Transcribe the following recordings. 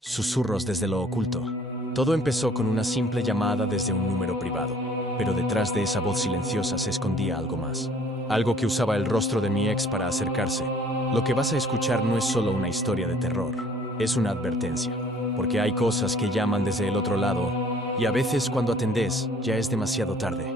Susurros desde lo oculto. Todo empezó con una simple llamada desde un número privado, pero detrás de esa voz silenciosa se escondía algo más. Algo que usaba el rostro de mi ex para acercarse. Lo que vas a escuchar no es solo una historia de terror, es una advertencia, porque hay cosas que llaman desde el otro lado, y a veces cuando atendés ya es demasiado tarde.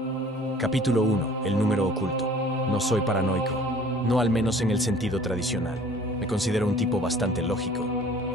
Capítulo 1. El número oculto. No soy paranoico, no al menos en el sentido tradicional. Me considero un tipo bastante lógico.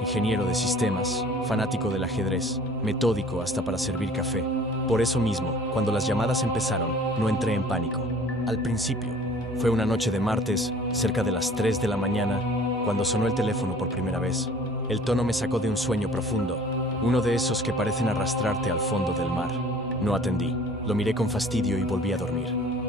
Ingeniero de sistemas, fanático del ajedrez, metódico hasta para servir café. Por eso mismo, cuando las llamadas empezaron, no entré en pánico. Al principio, fue una noche de martes, cerca de las 3 de la mañana, cuando sonó el teléfono por primera vez. El tono me sacó de un sueño profundo, uno de esos que parecen arrastrarte al fondo del mar. No atendí, lo miré con fastidio y volví a dormir.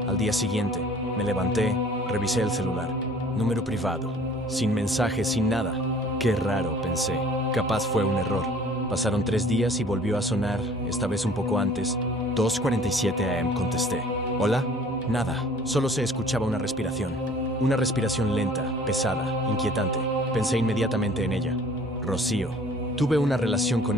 Al día siguiente, me levanté, revisé el celular. Número privado, sin mensaje, sin nada. Qué raro, pensé. Capaz fue un error. Pasaron 3 días y volvió a sonar, esta vez un poco antes. 2:47 AM, contesté. ¿Hola? Nada, solo se escuchaba una respiración. Una respiración lenta, pesada, inquietante. Pensé inmediatamente en ella. Rocío. Tuve una relación con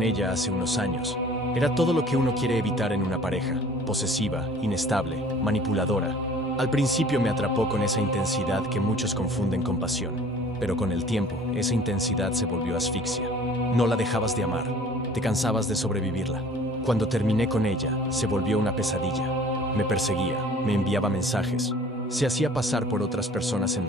ella hace unos años. Era todo lo que uno quiere evitar en una pareja. Posesiva, inestable, manipuladora. Al principio me atrapó con esa intensidad que muchos confunden con pasión. Pero con el tiempo, esa intensidad se volvió asfixia. No la dejabas de amar, te cansabas de sobrevivirla. Cuando terminé con ella, se volvió una pesadilla. Me perseguía, me enviaba mensajes. Se hacía pasar por otras personas en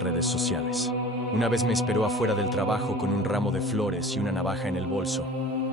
redes sociales. Una vez me esperó afuera del trabajo con un ramo de flores y una navaja en el bolso.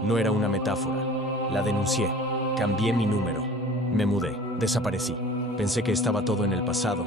No era una metáfora. La denuncié, cambié mi número. Me mudé, desaparecí. Pensé que estaba todo en el pasado.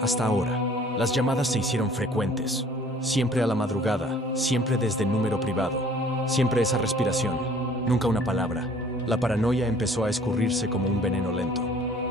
Hasta ahora, las llamadas se hicieron frecuentes. Siempre a la madrugada, siempre desde número privado. Siempre esa respiración, nunca una palabra. La paranoia empezó a escurrirse como un veneno lento.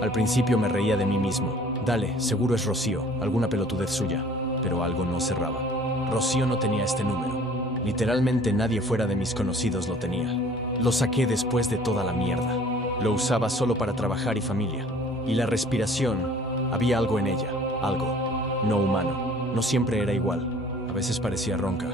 Al principio me reía de mí mismo. Dale, seguro es Rocío, alguna pelotudez suya. Pero algo no cerraba. Rocío no tenía este número. Literalmente nadie fuera de mis conocidos lo tenía. Lo saqué después de toda la mierda. Lo usaba solo para trabajar y familia. Y la respiración, había algo en ella, algo no humano. No siempre era igual. A veces parecía ronca,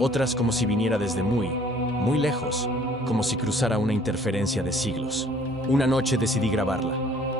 otras como si viniera desde muy lejos, como si cruzara una interferencia de siglos. Una noche decidí grabarla.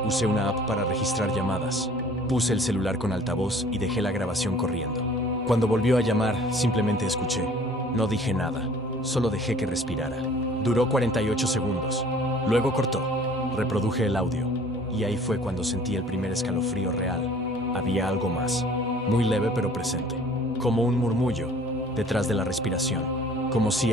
Usé una app para registrar llamadas. Puse el celular con altavoz y dejé la grabación corriendo. Cuando volvió a llamar, simplemente escuché. No dije nada, solo dejé que respirara. Duró 48 segundos. Luego cortó. Reproduje el audio. Y ahí fue cuando sentí el primer escalofrío real. Había algo más, muy leve pero presente. Como un murmullo, detrás de la respiración. Como si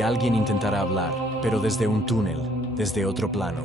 alguien intentara hablar, pero desde un túnel, desde otro plano.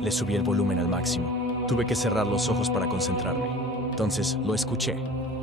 Le subí el volumen al máximo. Tuve que cerrar los ojos para concentrarme. Entonces lo escuché.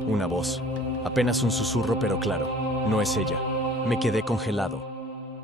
Una voz. Apenas un susurro, pero claro, no es ella. Me quedé congelado.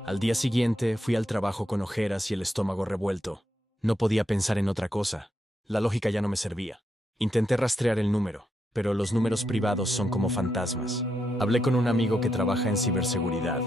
Al día siguiente fui al trabajo con ojeras y el estómago revuelto. No podía pensar en otra cosa. La lógica ya no me servía. Intenté rastrear el número, pero los números privados son como fantasmas. Hablé con un amigo que trabaja en ciberseguridad.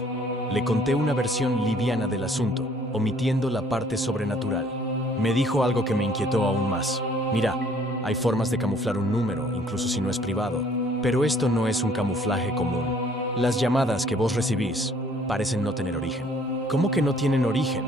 Le conté una versión liviana del asunto, omitiendo la parte sobrenatural. Me dijo algo que me inquietó aún más. Mira, hay formas de camuflar un número, incluso si no es privado. Pero esto no es un camuflaje común. Las llamadas que vos recibís parecen no tener origen. ¿Cómo que no tienen origen?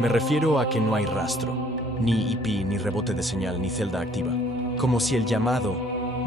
Me refiero a que no hay rastro. Ni IP, ni rebote de señal, ni celda activa. Como si el llamado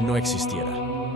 no existiera.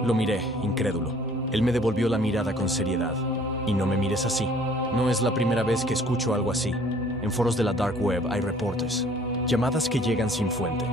Lo miré, incrédulo. Él me devolvió la mirada con seriedad. Y no me mires así. No es la primera vez que escucho algo así. En foros de la dark web hay reportes. Llamadas que llegan sin fuente.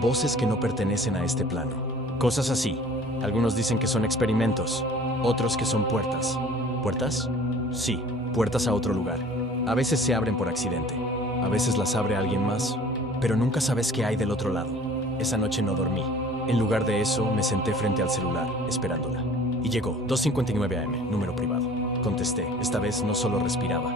Voces que no pertenecen a este plano. Cosas así. Algunos dicen que son experimentos. Otros que son puertas. ¿Puertas? Sí, puertas a otro lugar. A veces se abren por accidente. A veces las abre alguien más. Pero nunca sabes qué hay del otro lado. Esa noche no dormí. En lugar de eso, me senté frente al celular, esperándola. Y llegó, 2:59 AM, número privado. Contesté, esta vez no solo respiraba.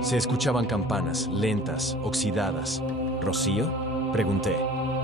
Se escuchaban campanas, lentas, oxidadas. ¿Rocío? Pregunté.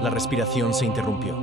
La respiración se interrumpió.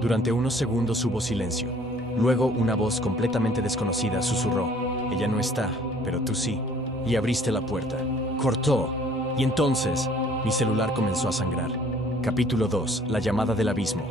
Durante unos segundos hubo silencio. Luego una voz completamente desconocida susurró. Ella no está, pero tú sí. Y abriste la puerta. Cortó. Y entonces, mi celular comenzó a sangrar. Capítulo 2. La llamada del abismo.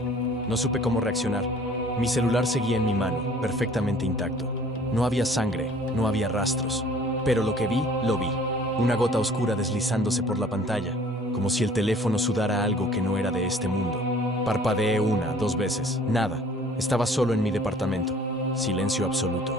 No supe cómo reaccionar. Mi celular seguía en mi mano, perfectamente intacto. No había sangre, no había rastros. Pero lo que vi, lo vi. una gota oscura deslizándose por la pantalla, como si el teléfono sudara algo que no era de este mundo. Parpadeé una, 2 veces. Nada. Estaba solo en mi departamento. Silencio absoluto.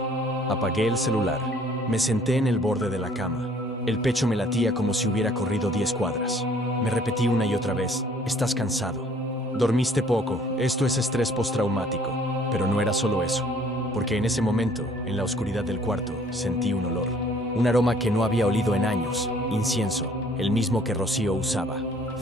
Apagué el celular. Me senté en el borde de la cama. El pecho me latía como si hubiera corrido 10 cuadras. Me repetí una y otra vez: estás cansado. Dormiste poco. Esto es estrés postraumático. Pero no era solo eso. Porque en ese momento, en la oscuridad del cuarto, sentí un olor. Un aroma que no había olido en años. Incienso. El mismo que Rocío usaba.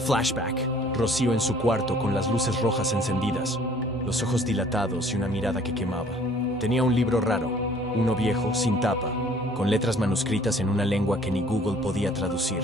Flashback. Rocío en su cuarto con las luces rojas encendidas, los ojos dilatados y una mirada que quemaba. Tenía un libro raro, uno viejo, sin tapa, con letras manuscritas en una lengua que ni Google podía traducir.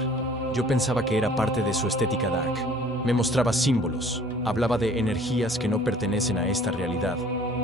Yo pensaba que era parte de su estética dark. Me mostraba símbolos, hablaba de energías que no pertenecen a esta realidad,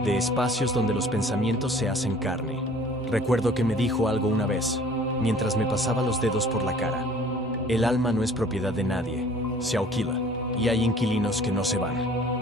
de espacios donde los pensamientos se hacen carne. Recuerdo que me dijo algo una vez, mientras me pasaba los dedos por la cara: el alma no es propiedad de nadie, se alquila. Y hay inquilinos que no se van.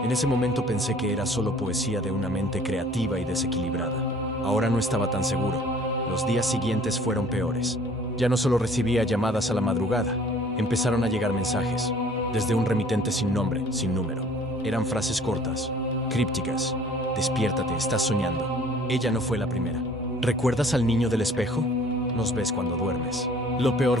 En ese momento pensé que era solo poesía de una mente creativa y desequilibrada. Ahora no estaba tan seguro. Los días siguientes fueron peores. Ya no solo recibía llamadas a la madrugada, empezaron a llegar mensajes, desde un remitente sin nombre, sin número. Eran frases cortas, crípticas. Despiértate, estás soñando. Ella no fue la primera. ¿Recuerdas al niño del espejo? Nos ves cuando duermes. Lo peor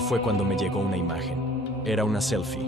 fue cuando me llegó una imagen. Era una selfie,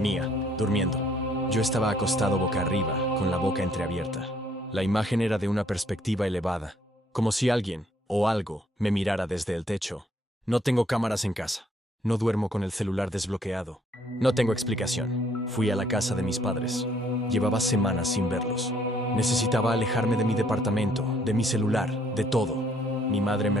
mía, durmiendo. Yo estaba acostado boca arriba, con la boca entreabierta. La imagen era de una perspectiva elevada, como si alguien, o algo, me mirara desde el techo. No tengo cámaras en casa. No duermo con el celular desbloqueado. No tengo explicación. Fui a la casa de mis padres. Llevaba semanas sin verlos. Necesitaba alejarme de mi departamento, de mi celular, de todo. Mi madre me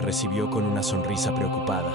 recibió con una sonrisa preocupada.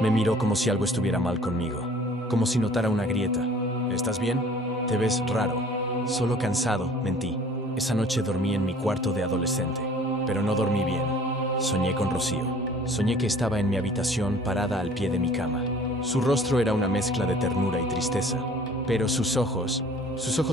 Me miró como si algo estuviera mal conmigo, como si notara una grieta. ¿Estás bien? Te ves raro. Solo cansado, mentí. Esa noche dormí en mi cuarto de adolescente, pero no dormí bien. Soñé con Rocío. Soñé que estaba en mi habitación parada al pie de mi cama. Su rostro era una mezcla de ternura y tristeza, pero sus ojos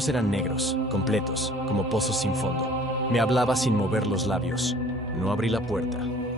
eran negros, completos, como pozos sin fondo. Me hablaba sin mover los labios. No abrí la puerta.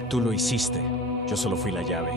Tú lo hiciste. Yo solo fui la llave.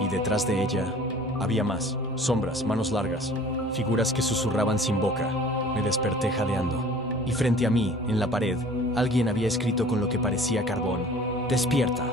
Y detrás de ella había más. Sombras, manos largas, figuras que susurraban sin boca. Me desperté jadeando. Y frente a mí, en la pared, alguien había escrito con lo que parecía carbón: despierta.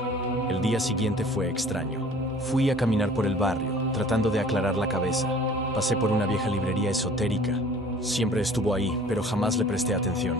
El día siguiente fue extraño. Fui a caminar por el barrio, tratando de aclarar la cabeza. Pasé por una vieja librería esotérica. Siempre estuvo ahí, pero jamás le presté atención.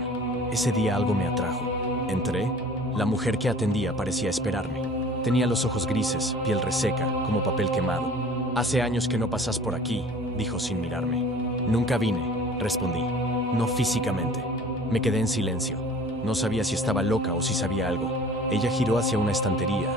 Ese día algo me atrajo. Entré. La mujer que atendía parecía esperarme. Tenía los ojos grises, piel reseca, como papel quemado. «Hace años que no pasas por aquí», dijo sin mirarme. «Nunca vine», respondí. «No físicamente». Me quedé en silencio. No sabía si estaba loca o si sabía algo. Ella giró hacia una estantería,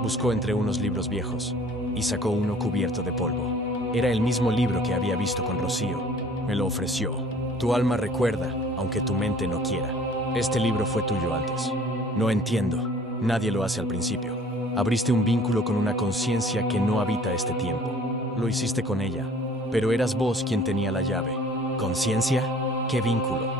buscó entre unos libros viejos y sacó uno cubierto de polvo. Era el mismo libro que había visto con Rocío. Me lo ofreció. «Tu alma recuerda, aunque tu mente no quiera. Este libro fue tuyo antes». «No entiendo. Nadie lo hace al principio. Abriste un vínculo con una conciencia que no habita este tiempo. Lo hiciste con ella, pero eras vos quien tenía la llave». «¿Conciencia? ¿Qué vínculo?»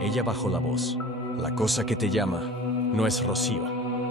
Ella bajó la voz. «La cosa que te llama no es Rocío.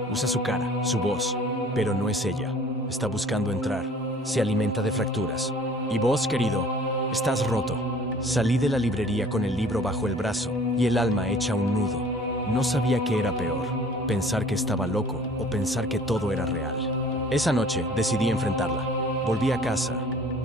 Usa su cara, su voz, pero no es ella. Está buscando entrar. Se alimenta de fracturas. Y vos, querido, estás roto». Salí de la librería con el libro bajo el brazo y el alma hecha un nudo. No sabía qué era peor: pensar que estaba loco o pensar que todo era real. Esa noche decidí enfrentarla. Volví a casa,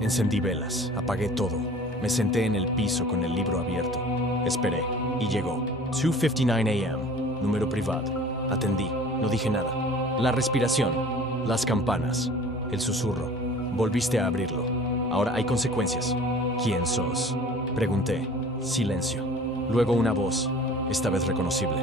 encendí velas, apagué todo. Me senté en el piso con el libro abierto. Esperé, y llegó. 2:59 a.m., número privado. Atendí, no dije nada. La respiración, las campanas, el susurro. Volviste a abrirlo. Ahora hay consecuencias. «¿Quién sos?», pregunté. Silencio. Luego una voz, esta vez reconocible.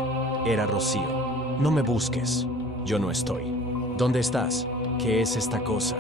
Era Rocío. «No me busques. Yo no estoy». «¿Dónde estás? ¿Qué es esta cosa?».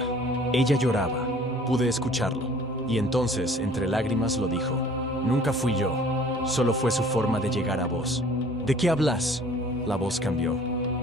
Ella lloraba. Pude escucharlo. Y entonces, entre lágrimas, lo dijo. «Nunca fui yo. Solo fue su forma de llegar a vos». «¿De qué hablas?». La voz cambió.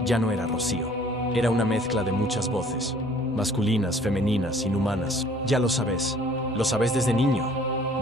Ya no era Rocío. Era una mezcla de muchas voces. Masculinas, femeninas, inhumanas. Ya lo sabes. Lo sabes desde niño.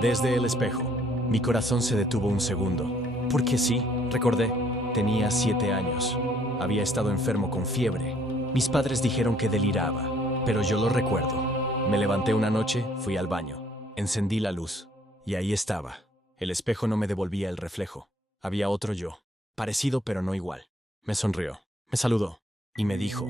Desde el espejo. Mi corazón se detuvo un segundo. Porque sí, recordé. Tenía 7 años. Había estado enfermo con fiebre. Mis padres dijeron que deliraba, pero yo lo recuerdo. Me levanté una noche, fui al baño, encendí la luz, y ahí estaba. El espejo no me devolvía el reflejo. Había otro yo, parecido pero no igual. Me sonrió, me saludó, y me dijo,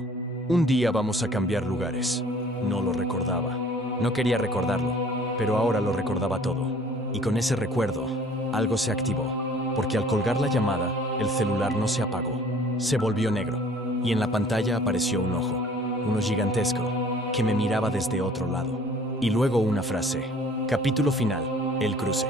un día vamos a cambiar lugares. No lo recordaba. No quería recordarlo, pero ahora lo recordaba todo. Y con ese recuerdo, algo se activó, porque al colgar la llamada, el celular no se apagó. Se volvió negro, y en la pantalla apareció un ojo, uno gigantesco, que me miraba desde otro lado. Y luego una frase. Capítulo final, el cruce.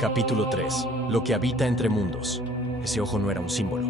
Capítulo 3, lo que habita entre mundos. Ese ojo no era un símbolo,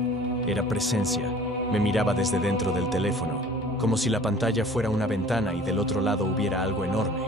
era presencia. Me miraba desde dentro del teléfono, como si la pantalla fuera una ventana y del otro lado hubiera algo enorme.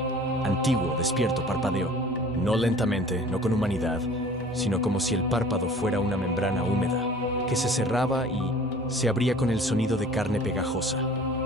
Antiguo, despierto, parpadeó. No lentamente, no con humanidad, sino como si el párpado fuera una membrana húmeda, que se cerraba y se abría con el sonido de carne pegajosa.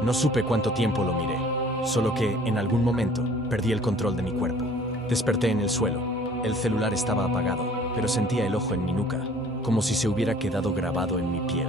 No supe cuánto tiempo lo miré, solo que, en algún momento, perdí el control de mi cuerpo. Desperté en el suelo. El celular estaba apagado, pero sentía el ojo en mi nuca, como si se hubiera quedado grabado en mi piel.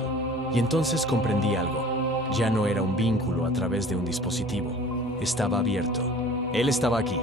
Y entonces comprendí algo. Ya no era un vínculo a través de un dispositivo. Estaba abierto. Él estaba aquí.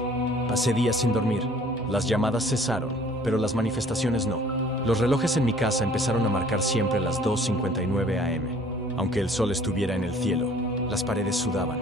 Pasé días sin dormir. Las llamadas cesaron, pero las manifestaciones no. Los relojes en mi casa empezaron a marcar siempre las 2:59 a.m. Aunque el sol estuviera en el cielo, las paredes sudaban.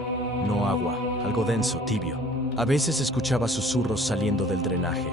No agua, algo denso, tibio. A veces escuchaba susurros saliendo del drenaje.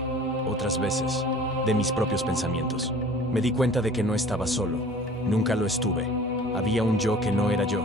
Otras veces, de mis propios pensamientos. Me di cuenta de que no estaba solo. Nunca lo estuve. Había un yo que no era yo,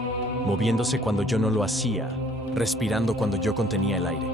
moviéndose cuando yo no lo hacía, respirando cuando yo contenía el aire.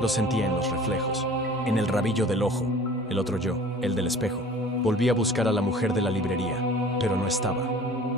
Lo sentía en los reflejos, en el rabillo del ojo, el otro yo, el del espejo. Volví a buscar a la mujer de la librería, pero no estaba.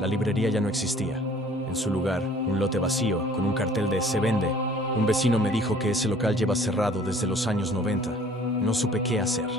La librería ya no existía. En su lugar, un lote vacío, con un cartel de "Se vende". Un vecino me dijo que ese local lleva cerrado desde los años 90. No supe qué hacer.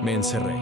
Me encerré.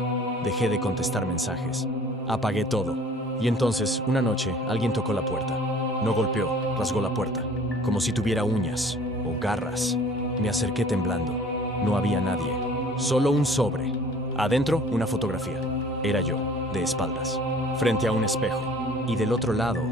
Dejé de contestar mensajes. Apagué todo. Y entonces, una noche, alguien tocó la puerta. No golpeó, rasgó la puerta, como si tuviera uñas o garras. Me acerqué temblando. No había nadie. Solo un sobre. Adentro, una fotografía. Era yo, de espaldas, frente a un espejo. Y del otro lado,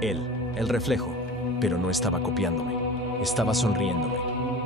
él, el reflejo. Pero no estaba copiándome. Estaba sonriéndome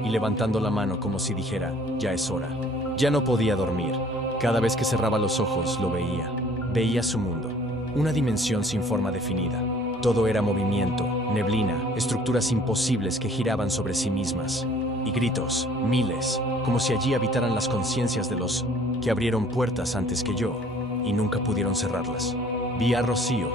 y levantando la mano como si dijera, ya es hora. Ya no podía dormir. Cada vez que cerraba los ojos lo veía. Veía su mundo. Una dimensión sin forma definida. Todo era movimiento, neblina, estructuras imposibles que giraban sobre sí mismas. Y gritos, miles, como si allí habitaran las conciencias de los que abrieron puertas antes que yo y nunca pudieron cerrarlas. Vi a Rocío,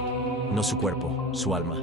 no su cuerpo, su alma,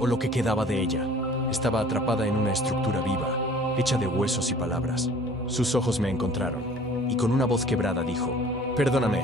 o lo que quedaba de ella. Estaba atrapada en una estructura viva, hecha de huesos y palabras. Sus ojos me encontraron, y con una voz quebrada dijo, perdóname,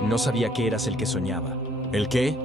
no sabía que eras el que soñaba. ¿El qué?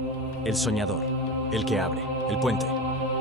El soñador, el que abre, el puente.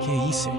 ¿Qué hice?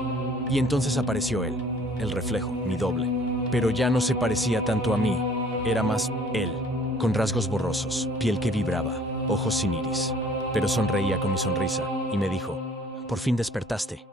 Y entonces apareció él, el reflejo, mi doble. Pero ya no se parecía tanto a mí, era más él, con rasgos borrosos, piel que vibraba, ojos sin iris. Pero sonreía con mi sonrisa, y me dijo, por fin despertaste.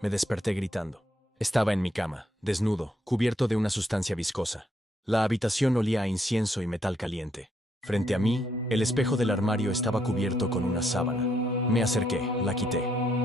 Me desperté gritando. Estaba en mi cama, desnudo, cubierto de una sustancia viscosa. La habitación olía a incienso y metal caliente. Frente a mí, el espejo del armario estaba cubierto con una sábana. Me acerqué, la quité,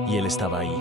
y él estaba ahí,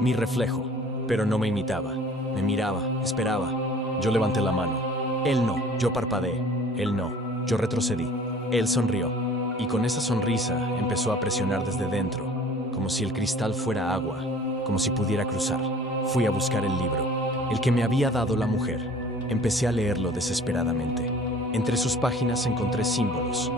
mi reflejo, pero no me imitaba. Me miraba, esperaba. Yo levanté la mano. Él no, yo parpadeé. Él no, yo retrocedí. Él sonrió, y con esa sonrisa empezó a presionar desde dentro, como si el cristal fuera agua, como si pudiera cruzar. Fui a buscar el libro, el que me había dado la mujer. Empecé a leerlo desesperadamente. Entre sus páginas encontré símbolos,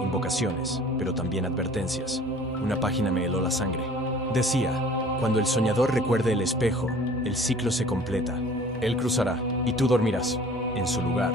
invocaciones, pero también advertencias. Una página me heló la sangre. Decía, cuando el soñador recuerde el espejo, el ciclo se completa. Él cruzará, y tú dormirás, en su lugar.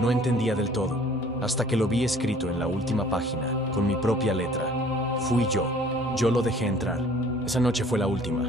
No entendía del todo, hasta que lo vi escrito en la última página, con mi propia letra. Fui yo. Yo lo dejé entrar. Esa noche fue la última.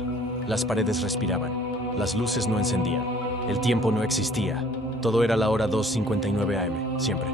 Las paredes respiraban. Las luces no encendían. El tiempo no existía. Todo era la hora 2:59 a.m., siempre.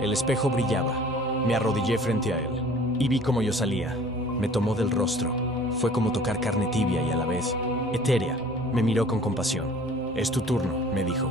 El espejo brillaba. Me arrodillé frente a él. Y vi cómo yo salía. Me tomó del rostro. Fue como tocar carne tibia y a la vez etérea. Me miró con compasión. Es tu turno, me dijo.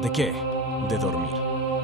¿De qué? De dormir.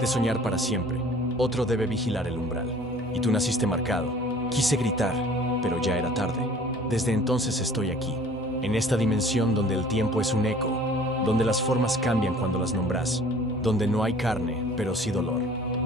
De soñar para siempre. Otro debe vigilar el umbral. Y tú naciste marcado. Quise gritar, pero ya era tarde. Desde entonces estoy aquí, en esta dimensión donde el tiempo es un eco, donde las formas cambian cuando las nombras. donde no hay carne, pero sí dolor.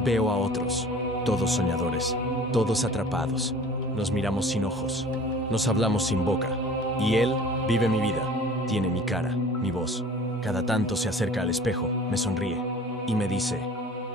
Veo a otros, todos soñadores, todos atrapados. Nos miramos sin ojos, nos hablamos sin boca. Y él vive mi vida, tiene mi cara, mi voz. Cada tanto se acerca al espejo, me sonríe y me dice,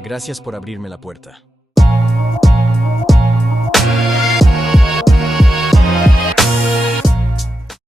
gracias por abrirme la puerta.